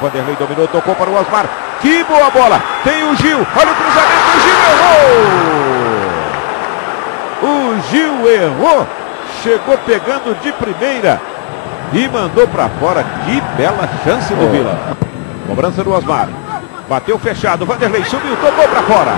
Vanderlei dominou, tocou para o Osmar. Que boa bola! Tem o Gil. Olha o cruzamento, o Gil errou! O Gil errou. Chegou pegando de primeira e mandou para fora. Que bela chance do Vila. Cobrança do Osmar. Bateu fechado. Vanderlei subiu, tocou para fora.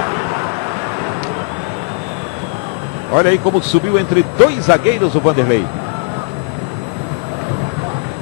Olha aí como subiu entre dois zagueiros o Vanderlei.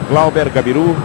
Glauber, Gabiru.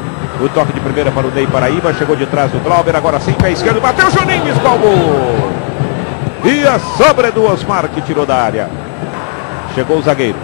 O toque de primeira para o Ney Paraíba. Chegou de trás do Glauber. Agora sim, pé esquerdo. Bateu Juninho, espalmou. E a sobra do Osmar que tirou da área. Chegou o zagueiro.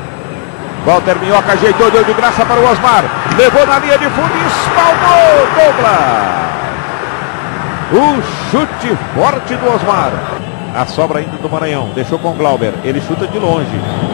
Walter Minhoca ajeitou, deu de graça para o Osmar. Levou na linha de fundo e espalmou. Douglas. O chute forte do Osmar. A sobra ainda do Maranhão. Deixou com o Glauber. Ele chuta de longe.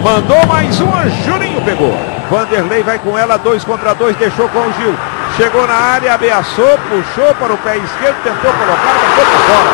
Mandou mais uma. Juninho pegou. Vanderlei vai com ela. 2 contra 2. Deixou com o Gil. Chegou na área. Ameaçou. Puxou para o pé esquerdo. Tentou colocar. Mas foi para fora.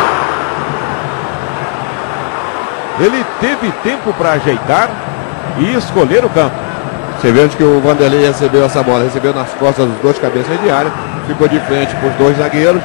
Ele teve tempo para ajeitar e escolher o campo. Você vê onde que o Vanderlei recebeu essa bola. Recebeu nas costas dos dois cabeças de área. Ficou de frente com os dois zagueiros.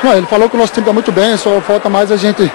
Não, ele falou que o nosso time está muito bem, só falta mais a gente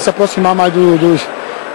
se aproximar mais dos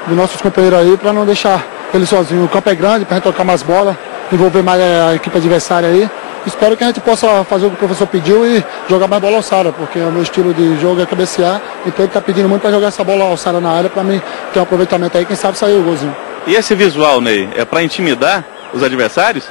nossos companheiros aí, para não deixar ele sozinho. O campo é grande, para a gente tocar mais bola, envolver mais a equipe adversária aí. Espero que a gente possa fazer o que o professor pediu e jogar mais bola alçada, porque o meu estilo de jogo é cabecear, então ele está pedindo muito para jogar essa bola alçada na área, para mim ter um aproveitamento aí, quem sabe sair o golzinho. E esse visual, Ney, é para intimidar os adversários?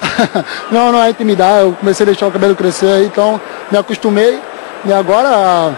Não é intimidar, eu comecei a deixar o cabelo crescer aí, então me acostumei. E agora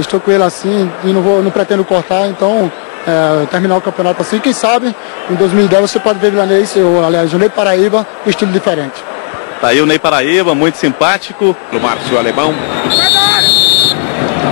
estou com ele assim e não pretendo cortar, então terminar o campeonato assim. Quem sabe em 2010 você pode ver Vilanense, ou aliás o Ney Paraíba, com estilo diferente. Tá aí o Ney Paraíba, muito simpático. O Márcio Alemão.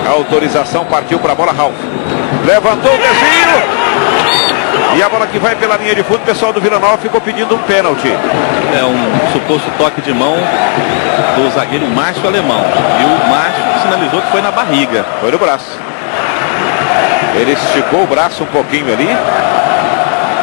A autorização partiu para a bola, Ralf. Levantou o desvio. E a bola que vai pela linha de fundo, o pessoal do Vila Nova ficou pedindo um pênalti. É um suposto toque de mão do zagueiro Márcio Alemão. E o Márcio sinalizou que foi na barriga. Foi no braço. Ele esticou o braço um pouquinho ali.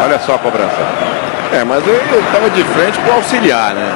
Olha só a cobrança. Mas ele estava de frente para o auxiliar, né?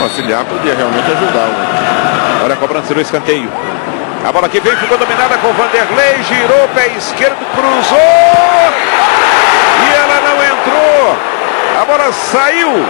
O auxiliar podia realmente ajudar. Né? Olha a cobrança do escanteio. A bola que vem ficou dominada com o Vanderlei. Girou, pé esquerdo, cruzou. E ela não entrou. A bola saiu.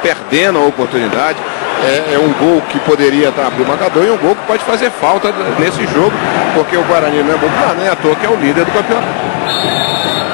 Perdendo a oportunidade. É um gol que poderia abrir o marcador e um gol que pode fazer falta nesse jogo, porque o Guarani não é bom para nem à toa que é o líder do campeonato.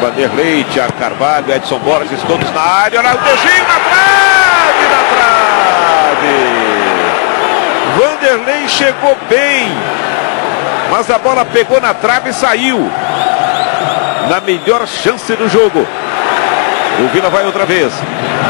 Vanderlei, Thiago Carvalho, Edson Borges, todos na área. Olha o desvio na trave. Vanderlei chegou bem, mas a bola pegou na trave e saiu. Na melhor chance do jogo. O Vila vai outra vez.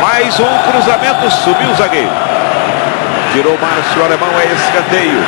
Mais um cruzamento, subiu o zagueiro. Tirou o Márcio Alemão, é escanteio.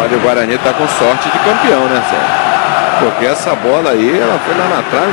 Olha, o Guarani está com sorte de campeão, né, Sérgio? Porque essa bola aí, ela foi lá na trave,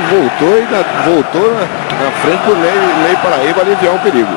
voltou na frente do Ney Paraíba aliviar o perigo.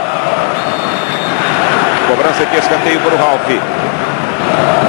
Cobrança aqui, escanteio para o Ralf.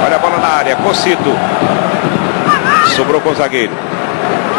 Olha a bola na área, Cocito. Sobrou com o zagueiro.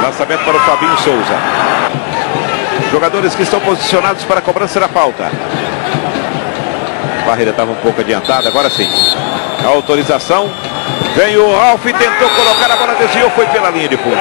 Lançamento para o Fabinho Souza. Jogadores que estão posicionados para a cobrança da falta. A barreira estava um pouco adiantada, agora sim. A autorização. Vem o Ralf, tentou colocar a bola, desviou, foi pela linha de fundo.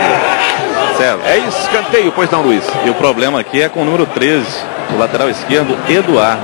Certo. É escanteio, pois não, Luiz? E o problema aqui é com o número 13, o lateral esquerdo, Eduardo.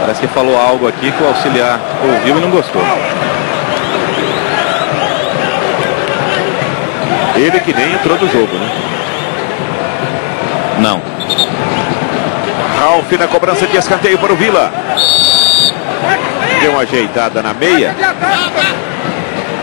Parece que falou algo aqui que o auxiliar ouviu e não gostou. Ele que nem entrou no jogo, né? Não. Ralf na cobrança de escanteio para o Vila. Deu uma ajeitada na meia.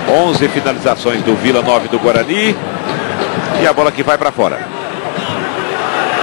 11 finalizações do Vila, 9 do Guarani. E a bola que vai para fora.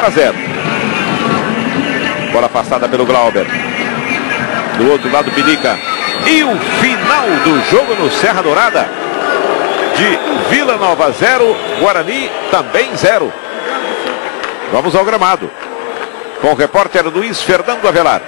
1-0. Bola afastada pelo Glauber. Do outro lado, Bilica. E o final do jogo no Serra Dourada. De Vila Nova 0, Guarani também 0. Vamos ao gramado. Com o repórter Luiz Fernando Avelar.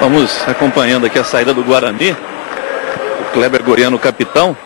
Vamos acompanhando aqui a saída do Guarani. O Kleber Goriano, capitão.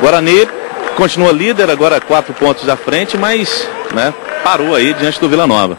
Guarani continua líder, agora 4 pontos à frente, mas parou aí diante do Vila Nova.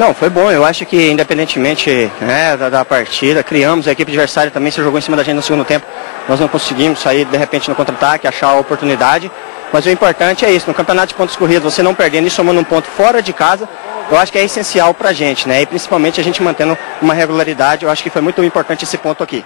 Não, foi bom. Eu acho que independentemente, né, da partida, criamos, a equipe adversária também se jogou em cima da gente no segundo tempo. Nós não conseguimos sair de repente no contra-ataque, achar a oportunidade. Mas o importante é isso, no campeonato de pontos corridos, você não perdendo e somando um ponto fora de casa, eu acho que é essencial pra gente, né? E principalmente a gente mantendo uma regularidade, eu acho que foi muito importante esse ponto aqui.